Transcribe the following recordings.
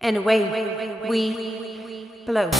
and away we blow.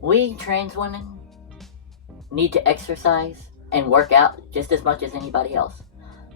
We trans women need to exercise and work out just as much as anybody else.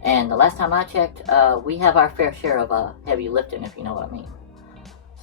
And the last time I checked, we have our fair share of heavy lifting, if you know what I mean.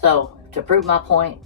So, to prove my point,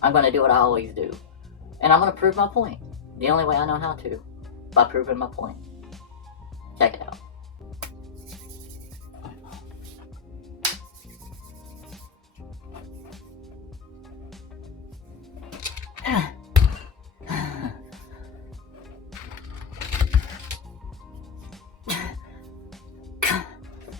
I'm going to do what I always do. And I'm going to prove my point. The only way I know how to, by proving my point. Check it out.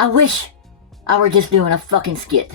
I wish I were just doing a fucking skit.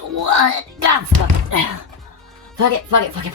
What? God, fuck it. Fuck it.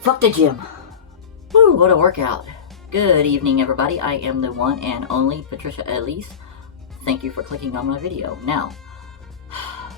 Fuck the gym. Woo, what a workout. Good evening, everybody. I am the one and only PaTricia Elise. Thank you for clicking on my video. Now,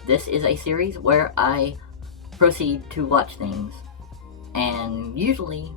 this is a series where I proceed to watch things. And usually,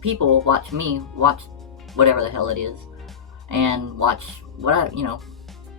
people watch me watch whatever the hell it is, and watch what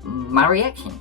my reaction.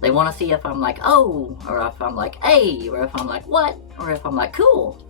They want to see if I'm like, oh, or if I'm like, hey, or if I'm like, what, or if I'm like, cool.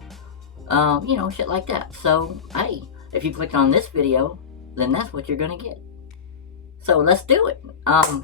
Shit like that. So, hey, if you clicked on this video, then that's what you're gonna get. So let's do it. I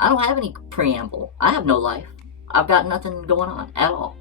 don't have any preamble. I have no life. I've got nothing going on at all.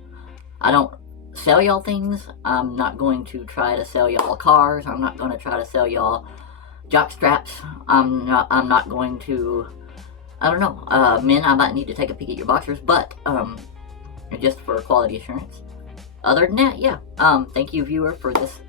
I don't sell y'all things. I'm not going to try to sell y'all cars. I'm not going to try to sell y'all jock straps. I'm not going to, I don't know, men, I might need to take a peek at your boxers, but just for quality assurance. Other than that, yeah, thank you, viewer, for this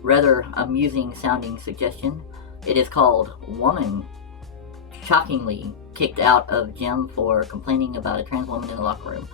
rather amusing sounding suggestion. It is called Woman Shockingly Kicked Out of Gym for Complaining About a Trans Woman in the Locker Room,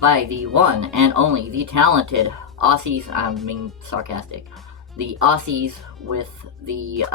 by the one and only, the talented Aussies, I'm being sarcastic, the Aussies with the,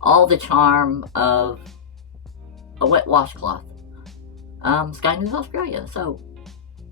all the charm of a wet washcloth. Sky News Australia. So,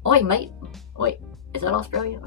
oi mate, wait, is that Australia?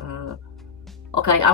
Okay,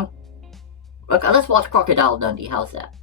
let's watch Crocodile Dundee, how's that?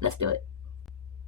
Let's do it.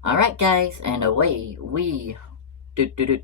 Alright guys, and away we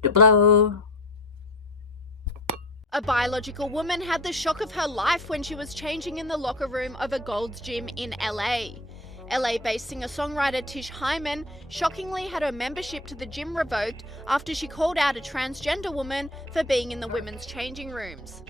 blow. A biological woman had the shock of her life when she was changing in the locker room of a Gold's Gym in LA. LA-based singer-songwriter Tish Hyman shockingly had her membership to the gym revoked after she called out a transgender woman for being in the women's changing rooms.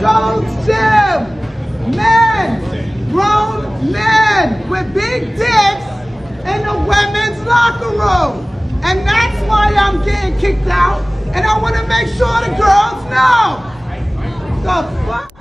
Gold's Gym! Men! Grown men with big dicks in the women's locker room! And that's why I'm getting kicked out, and I want to make sure the girls know! The fuck?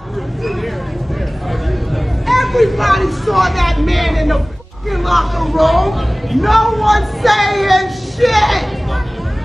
Everybody saw that man in the fucking locker room. No one's saying shit.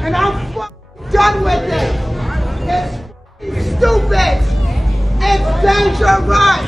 And I'm fucking done with it. It's fucking stupid. It's dangerous.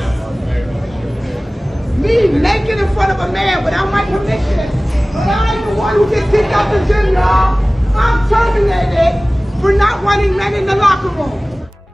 Me naked in front of a man without my permission. But I ain't the one who gets kicked out the gym, y'all. I'm terminated for not wanting men in the locker room.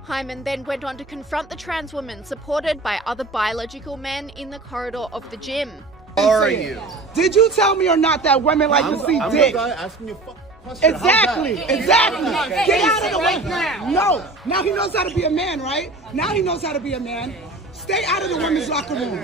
Hyman then went on to confront the trans woman, supported by other biological men in the corridor of the gym. How are you? Did you tell me or not that women like to see dick? I'm asking you a question. Exactly. Get out of the way now. No. Now he knows how to be a man, right? Now he knows how to be a man. Stay out of the women's locker room.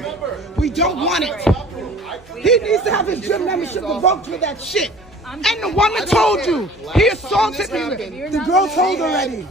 We don't want it. He needs to have his gym membership revoked for that shit. And the woman told you. He assaulted me. The girl told already.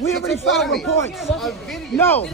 We already filed reports. No.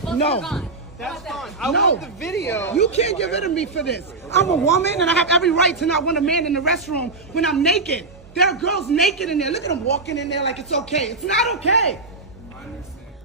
That's fine. I want the video. You can't get rid of me for this. I'm a woman and I have every right to not want a man in the restroom when I'm naked. There are girls naked in there. Look at them walking in there like it's okay. It's not okay.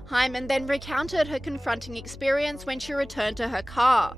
Hyman then recounted her confronting experience when she returned to her car.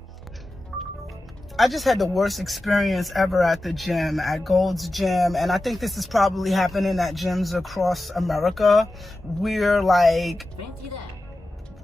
I just had the worst experience ever at the gym, at Gold's Gym, and I think this is probably happening at gyms across America. We're like, Fancy that.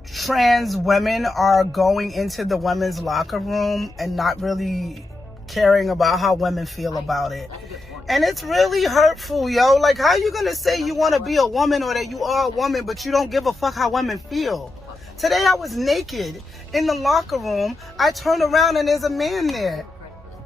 trans women are going into the women's locker room and not really caring about how women feel about it. And it's really hurtful, yo. Like, how you gonna say you want to be a woman or that you are a woman, but you don't give a fuck how women feel? Today I was naked in the locker room. I turn around and there's a man there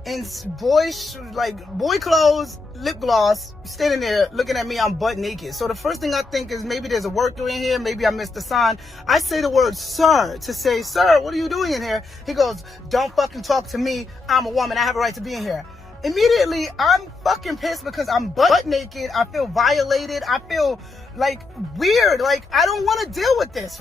in boy clothes, lip gloss, standing there looking at me. I'm butt naked. So the first thing I think is maybe there's a worker in here. Maybe I missed a sign. I say the word sir to say, sir, what are you doing in here? He goes, don't fucking talk to me. I'm a woman. I have a right to be in here. Immediately, I'm fucking pissed because I'm butt naked. I feel violated. I feel like weird. Like, I don't want to deal with this,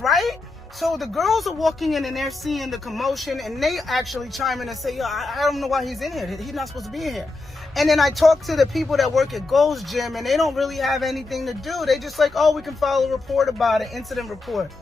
right? So the girls are walking in and they're seeing the commotion and they actually chime in and say, yo, I don't know why he's in here. He's not supposed to be in here. And then I talk to the people that work at Gold's Gym and they don't really have anything to do. They just like, oh, we can file a report about it, incident report.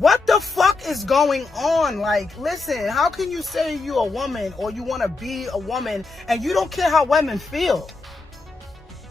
What the fuck is going on? Like, listen, how can you say you're a woman or you want to be a woman and you don't care how women feel?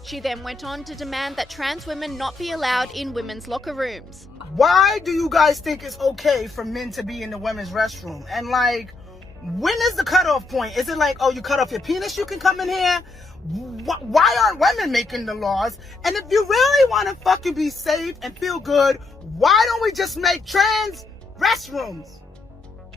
She then went on to demand that trans women not be allowed in women's locker rooms. Why do you guys think it's okay for men to be in the women's restroom? And like, when is the cutoff point? Is it like, oh, you cut off your penis, you can come in here? Why aren't women making the laws? And if you really want to fucking be safe and feel good, why don't we just make trans restrooms?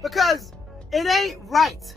Because it ain't right.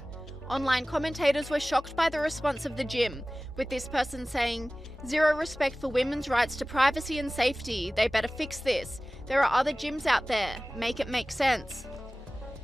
Online commentators were shocked by the response of the gym, with this person saying, "Zero respect for women's rights to privacy and safety. They better fix this. There are other gyms out there. Make it make sense."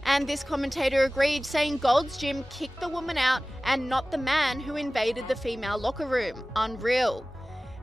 And this commentator agreed, saying Gold's Gym kicked the woman out and not the man who invaded the female locker room. Unreal.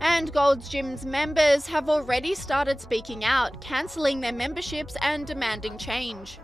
And Gold's Gym's members have already started speaking out, cancelling their memberships and demanding change.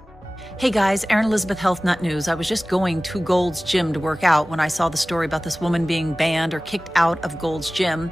Hey guys, Erin Elizabeth Health Nut News. I was just going to Gold's Gym to work out when I saw the story about this woman being banned or kicked out of Gold's Gym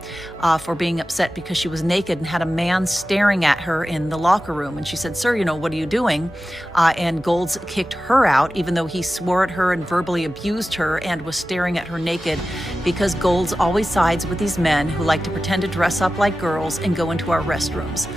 for being upset because she was naked and had a man staring at her in the locker room. And she said, "Sir, what are you doing?" And Gold's kicked her out, even though he swore at her and verbally abused her and was staring at her naked, because Gold's always sides with these men who like to pretend to dress up like girls and go into our restrooms.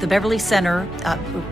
The Beverly Center,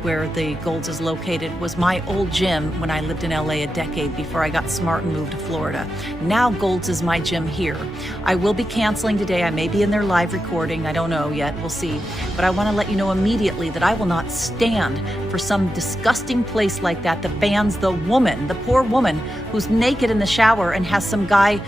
where the Gold's is located, was my old gym when I lived in LA a decade before I got smart and moved to Florida. Now Gold's is my gym here. I will be canceling today. I may be in their live recording. I don't know yet. We'll see. But I want to let you know immediately that I will not stand for some disgusting place like that bans the woman, the poor woman who's naked in the shower and has some guy,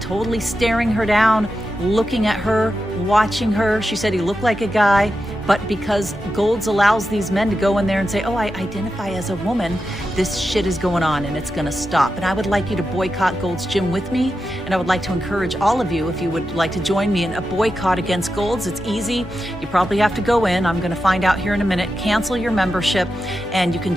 totally staring her down, looking at her, watching her. She said he looked like a guy. But because Gold's allows these men to go in there and say, oh, I identify as a woman, this shit is going on and it's going to stop. And I would like you to boycott Gold's Gym with me. And I would like to encourage all of you, if you would like to join me in a boycott against Gold's. It's easy. You probably have to go in. I'm going to find out here in a minute. Cancel your membership and you can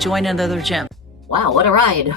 join another gym. Wow, what a ride.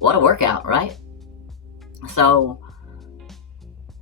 What a workout, right? So,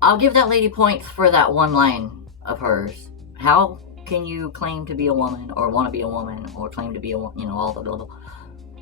I'll give that lady points for that one line of hers. How can you claim to be a woman or want to be a woman or claim to be a all the blah, blah,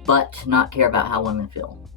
but not care about how women feel?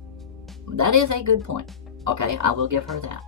That is a good point. Okay, I will give her that.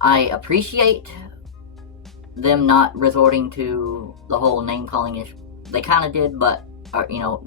I appreciate them not resorting to the whole name calling issue. They kind of did, but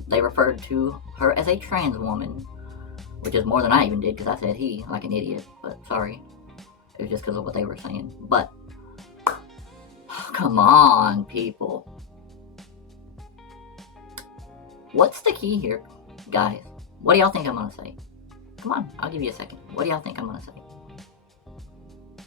they referred to her as a trans woman, which is more than I even did because I said he like an idiot. But sorry, it was just because of what they were saying. But come on, people. What's the key here, guys? What do y'all think I'm gonna say? Come on, I'll give you a second. What do y'all think I'm gonna say?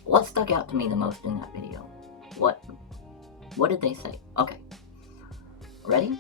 What stuck out to me the most in that video? What did they say? Okay. Ready?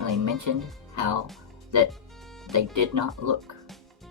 They mentioned how that they did not look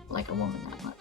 like a woman that much.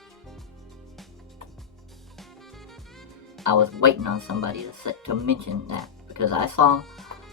I was waiting on somebody to mention that because I saw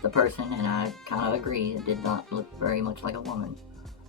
the person and I kind of agree it did not look very much like a woman.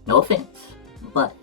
No offense, but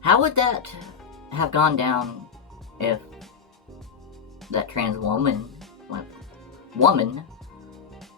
how would that have gone down if that trans woman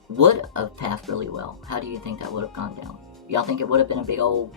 would have passed really well? How do you think that would have gone down? Y'all think it would have been a big old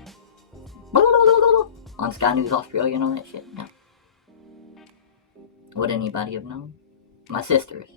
on Sky News Australia and all that shit? No. Would anybody have known? My sisters.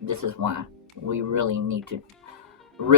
This is why we really need to,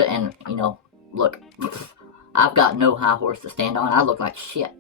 and you know, look, I've got no high horse to stand on. I look like shit.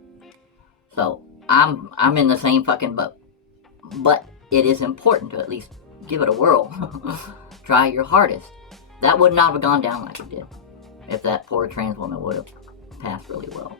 So I'm in the same fucking boat. But it is important to at least give it a whirl. Try your hardest. That would not have gone down like it did if that poor trans woman would have passed really well.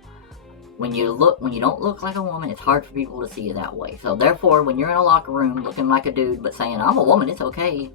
When you don't look like a woman, it's hard for people to see you that way. So therefore, when you're in a locker room looking like a dude but saying, I'm a woman, it's okay,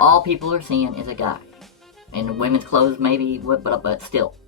all people are seeing is a guy. In women's clothes maybe, but still.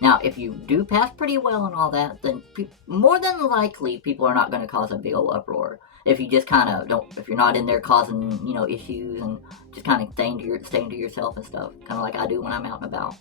Now, if you do pass pretty well and all that, then more than likely people are not going to cause a big old uproar. If you just kind of don't, if you're not in there causing, you know, issues and just kind of staying to yourself and stuff, kind of like I do when I'm out and about,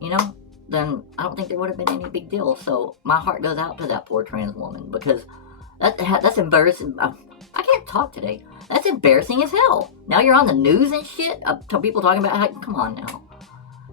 you know, then I don't think there would have been any big deal. So my heart goes out to that poor trans woman, because that's embarrassing. I can't talk today. That's embarrassing as hell. Now you're on the news and shit. People talking about how, come on now.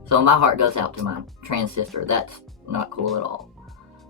So my heart goes out to my trans sister. That's not cool at all.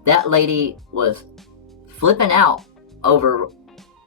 That lady was flipping out over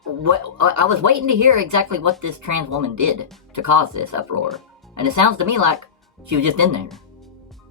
what I was waiting to hear exactly what this trans woman did to cause this uproar. And it sounds to me like she was just in there.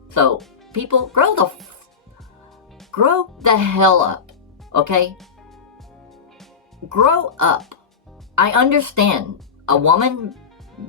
So people, grow the hell up, okay? Grow up. I understand a woman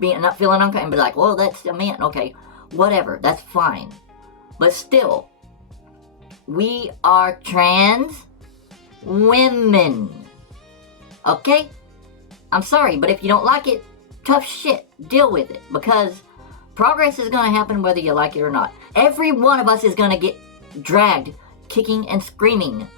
not feeling uncomfortable and be like, well, that's a man. Okay, whatever, that's fine. But still, we are trans women. Okay? I'm sorry, but if you don't like it, tough shit. Deal with it. Because progress is going to happen whether you like it or not. Every one of us is going to get dragged, kicking and screaming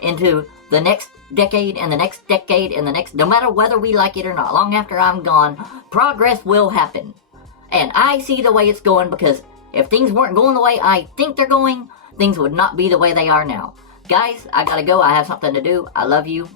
into the next decade and the next decade and the next, no matter whether we like it or not, long after I'm gone, progress will happen. And I see the way it's going, because if things weren't going the way I think they're going, things would not be the way they are now. Guys, I gotta go. I have something to do. I love you.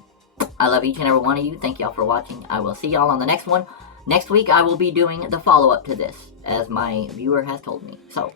I love each and every one of you. Thank y'all for watching. I will see y'all on the next one. Next week, I will be doing the follow-up to this, as my viewer has told me. So,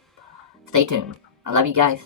stay tuned. I love you guys.